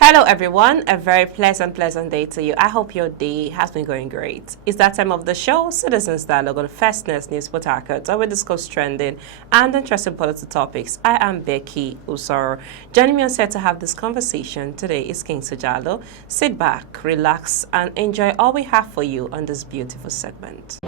Hello everyone, a very pleasant day to you. I hope your day has been going great. It's that time of the show, Citizens Dialogue on Fastness News Potaket, where we discuss trending and interesting political topics. I am Becky Usoro. Joining me on set to have this conversation today is King Sujalo. Sit back, relax, and enjoy all we have for you on this beautiful segment.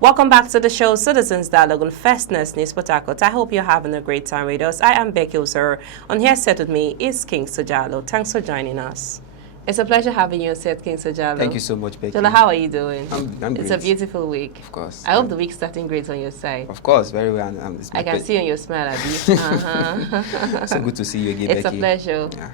Welcome back to the show, Citizens Dialogue on Fastness News Potaket. I hope you're having a great time with us. I am Becky Usoro. On here set with me is King Sujalo. Thanks for joining us. It's a pleasure having you on set, King Sujalo. Thank you so much, Becky. Jolo, how are you doing? I'm great. It's a beautiful week. Of course. I hope the week's starting great on your side. Of course, very well. I can see on your smile, Abby. So good to see you again, It's Becky. a pleasure. Yeah.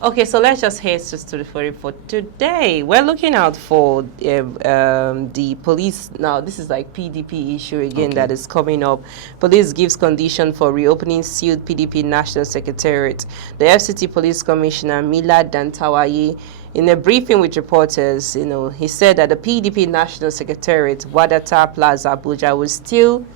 Okay, so let's just head to the story for today. We're looking out for the police. Now, this is like PDP issue again that is coming up. Police gives condition for reopening sealed PDP National Secretariat. The FCT Police Commissioner, Mila Dantawaye, in a briefing with reporters, he said that the PDP National Secretariat, Wadata Plaza, Abuja, will still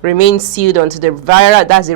remain sealed until the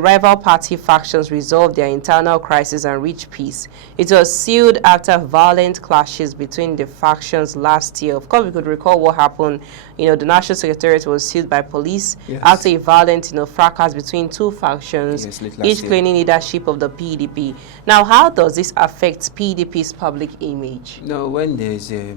rival party factions resolve their internal crisis and reach peace. It was sealed after violent clashes between the factions last year. Of course, we could recall what happened. The National Secretariat was sealed by police after a violent, fracas between two factions, each claiming leadership of the PDP. Now, how does this affect PDP's public image? When there's a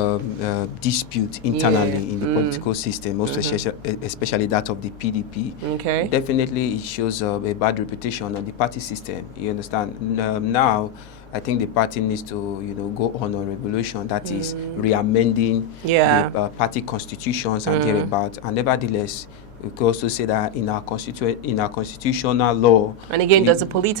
dispute internally in the political system, most especially that of the PDP, definitely it shows a bad reputation on the party system. You understand? Now, I think the party needs to, go on a revolution that is re-amending the party constitutions and thereabout. And nevertheless, we could also say that in our constitutional law. And again, does the police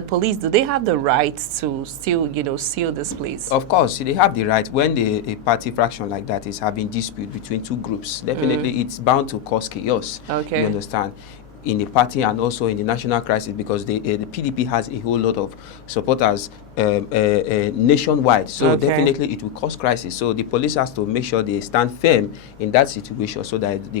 do they have the right to still, seal this place? Of course, they have the right. When a party fraction like that is having dispute between two groups, definitely it's bound to cause chaos. You understand? In the party and also in the national crisis, because the PDP has a whole lot of supporters nationwide. So definitely it will cause crisis. So the police has to make sure they stand firm in that situation so that the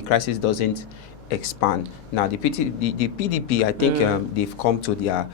crisis doesn't expand. Now the PDP, I think they've come to their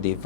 they've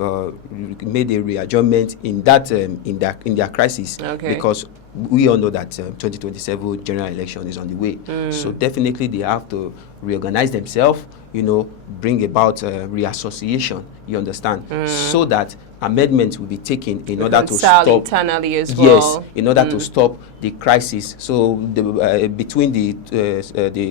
made a readjustment in that in their crisis because we all know that 2027 general election is on the way. So definitely they have to reorganize themselves, bring about reassociation, you understand, so that amendments will be taken in order to stop internally as well. Yes, in order to stop the crisis. So between the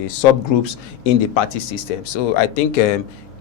subgroups in the party system. So I think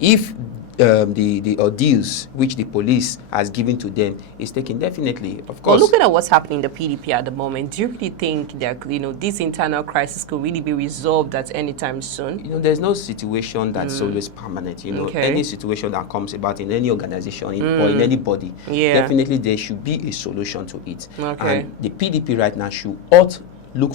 if the ordeals which the police has given to them is taken, definitely, of course. Well, looking at what's happening in the PDP at the moment, do you really think that this internal crisis could really be resolved at any time soon? There's no situation that's always permanent. Any situation that comes about in any organization or in any body, definitely there should be a solution to it. And the PDP right now ought look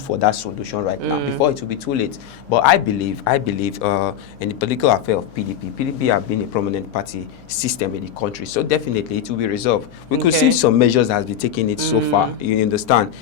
for that solution right now before it will be too late. But I believe in the political affair of PDP have been a prominent party system in the country, so definitely it will be resolved. We could see some measures that have been taken it so far. You understand?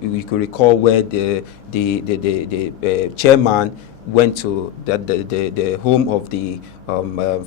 We could recall where the chairman went to the home of the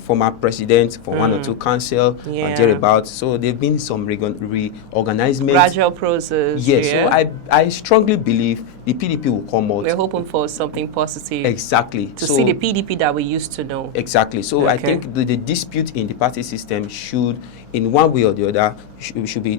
former president for one or two council and thereabouts. So there have been some reorganizement. Gradual process. Yes, so I strongly believe the PDP will come out. We're hoping for something positive. Exactly. To see the PDP that we used to know. Exactly. So I think the dispute in the party system should, in one way or the other, should be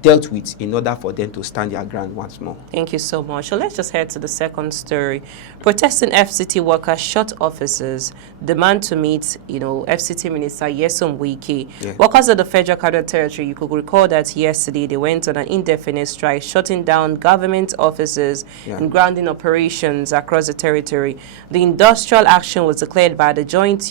dealt with in order for them to stand their ground once more. Thank you so much. So let's just head to the second story. Protesting FCT workers shut offices, demand to meet, FCT Minister Nyesom Wike. Workers of the Federal Capital Territory, you could recall that yesterday they went on an indefinite strike, shutting down government offices and grounding operations across the territory. The industrial action was declared by the Joint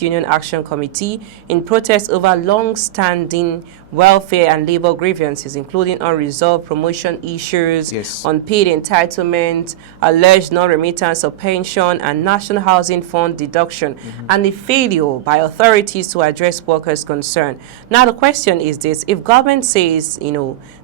Union Action Committee in protest over long-standing welfare and labor grievances, including unresolved promotion issues, unpaid entitlement, alleged non-remittance of pension and National Housing Fund deduction, and the failure by authorities to address workers' concern. Now, the question is this: if government says,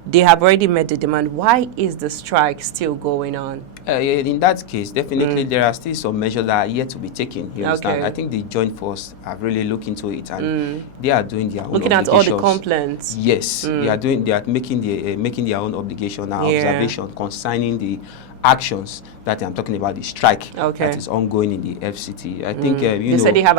they have already met the demand, why is the strike still going on? In that case, definitely there are still some measures that are yet to be taken. You understand? I think the joint force have really looked into it, and they are doing their own looking at all the complaints. Yes, they are making their own obligation and observation concerning the actions that I'm talking about, the strike that is ongoing in the FCT. I think they said they have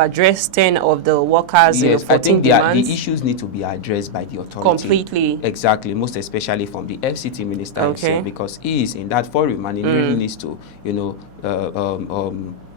addressed 10 of the workers. Yes, 14 I think demands. the issues need to be addressed by the authority completely. Exactly, most especially from the FCT minister himself, because he is in that forum and he really needs to,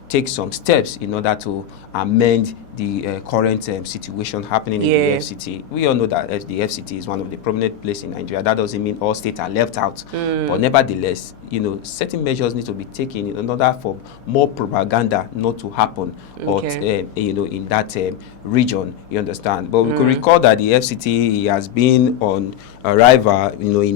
take some steps in order to amend the current situation happening in the FCT. We all know that the FCT is one of the prominent places in Nigeria. That doesn't mean all states are left out. But nevertheless, certain measures need to be taken in order for more propaganda not to happen in that region, you understand. But we could recall that the FCT, he has been on arrival, in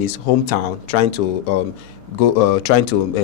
his hometown, trying to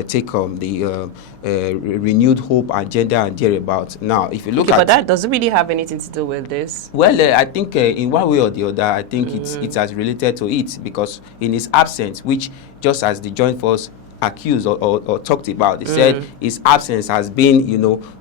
take the renewed hope agenda and thereabouts. Now, if you look at... But that doesn't really have anything to do with this. Well, I think in one way or the other, I think it has related to it, because in his absence, which just as the joint force accused or talked about, they said his absence has been,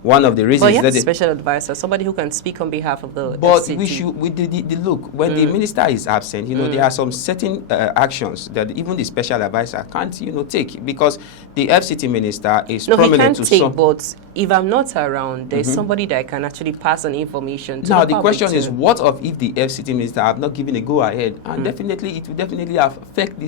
one of the reasons. But he has a special advisor, somebody who can speak on behalf of the But FCT. look, when the minister is absent, there are some certain actions that even the special advisor can't, take, because the FCT minister is prominent to some. But if I'm not around, there's somebody that can actually pass on information to now the question is, what of if the FCT minister have not given a go-ahead? And definitely, it will definitely affect the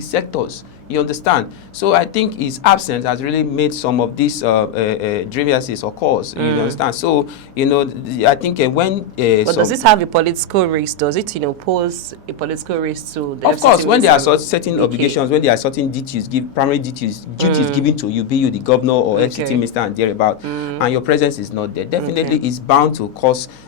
sectors. You understand? So I think his absence has really made some of these grievances occur. You understand? So, I think when... but does this have a political risk? Does it, pose a political risk to the Of course, when there are certain obligations, when there are certain duties, primary duties given to you, be you the governor or FCT minister and thereabout, and your presence is not there, definitely it's bound to cause,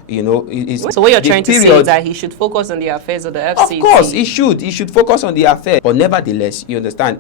So what you're trying to say is that he should focus on the affairs of the FCT? Of course, he should focus on the affair. But nevertheless, you understand,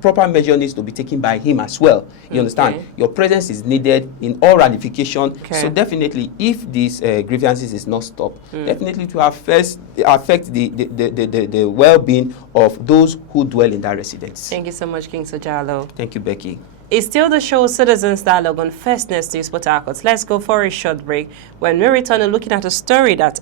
proper measure needs to be taken by him as well. You understand? Your presence is needed in all ramifications. So definitely, if these grievances is not stopped, definitely it will affect the well-being of those who dwell in that residence. Thank you so much, King Sojalo. Thank you, Becky. It's still the show Citizens Dialogue on First News Port Harcourt. Let's go for a short break. When we return, we're looking at a story that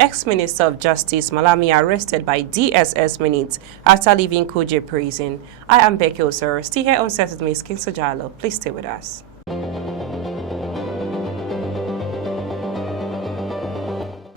ex-Minister of Justice Malami arrested by DSS minutes after leaving Kuje prison. I am Becky Osoro. Still here on Set with me, King Sojalo. Please stay with us.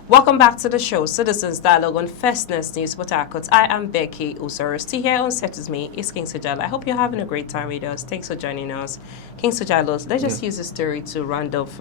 Welcome back to the show, Citizens Dialogue on First News Port Harcourt. I am Becky Usoro. Still here on Set with me is King Sojalo. I hope you're having a great time with us. Thanks for joining us. King Sojalo, let's just use the story to round off,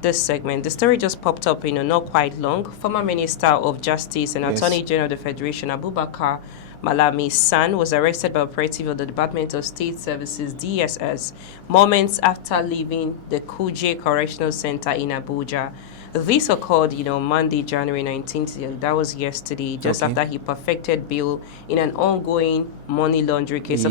this segment. The story just popped up, not quite long. Former Minister of Justice and Attorney General of the Federation, Abubakar Malami's son, was arrested by operative of the Department of State Services, DSS, moments after leaving the Kuje Correctional Center in Abuja. This occurred, Monday, January 19th. That was yesterday, just after he perfected bail in an ongoing money laundering case. Of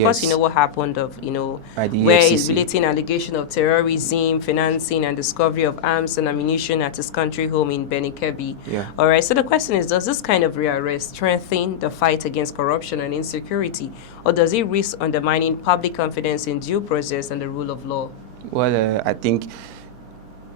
course, you know what happened where he's relating allegation of terrorism, financing, and discovery of arms and ammunition at his country home in Benin-Kebbi. All right, so the question is, does this kind of rearrest strengthen the fight against corruption and insecurity, or does it risk undermining public confidence in due process and the rule of law? Well, I think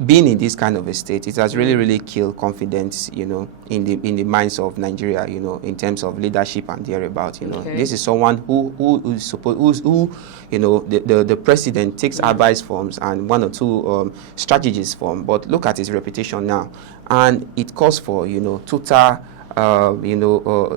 being in this kind of a state, it has really killed confidence, in the minds of Nigeria, in terms of leadership and thereabout. This is someone who is supposed, the president takes advice forms and one or two strategies form, but look at his reputation now, and it calls for total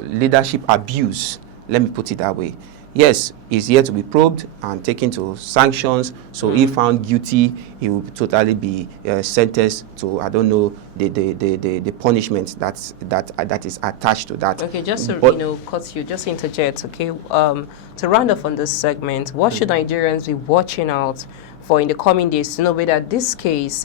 leadership abuse. Let me put it that way. Yes, he's here to be probed and taken to sanctions. So if found guilty, he will totally be sentenced to, I don't know, the punishment that is attached to that. Okay, just to cut you, just interject. Okay, to round off on this segment, what should Nigerians be watching out for in the coming days to know whether this case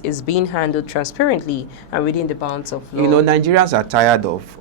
is being handled transparently and within the bounds of law? Nigerians are tired of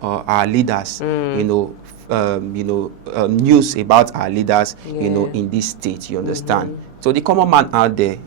our leaders, news about our leaders, in this state, you understand. So the common man out there,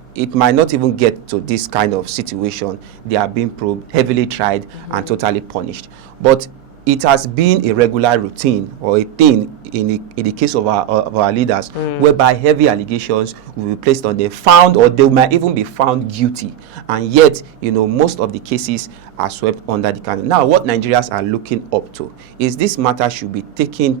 it might not even get to this kind of situation. They are being probed, heavily tried, and totally punished. But it has been a regular routine or a thing in the case of our leaders, whereby heavy allegations will be placed on them, found, or they might even be found guilty, and yet, you know, most of the cases are swept under the carpet. Now, what Nigerians are looking up to is this matter should be taken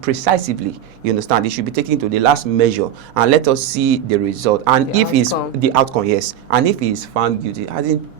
precisely. You understand? It should be taken to the last measure, and let us see the result. And if it's the outcome, yes, and if he is found guilty, as in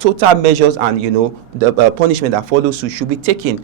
total measures and, you know, the punishment that follows suit should be taken.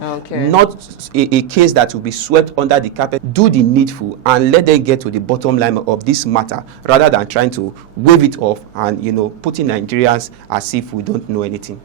Not a case that will be swept under the carpet. Do the needful and let them get to the bottom line of this matter, rather than trying to wave it off and, you know, putting Nigerians as if we don't know anything.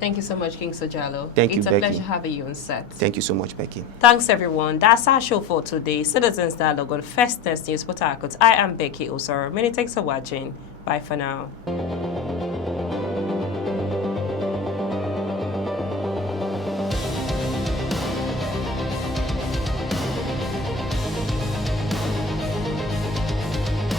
Thank you so much, King Sojalo. Thank you, It's a Becky. pleasure having you on set. Thank you so much, Becky. Thanks, everyone. That's our show for today. Citizens Dialogue on First News Port Harcourt. I am Becky Osoro. Many thanks for watching. Bye for now.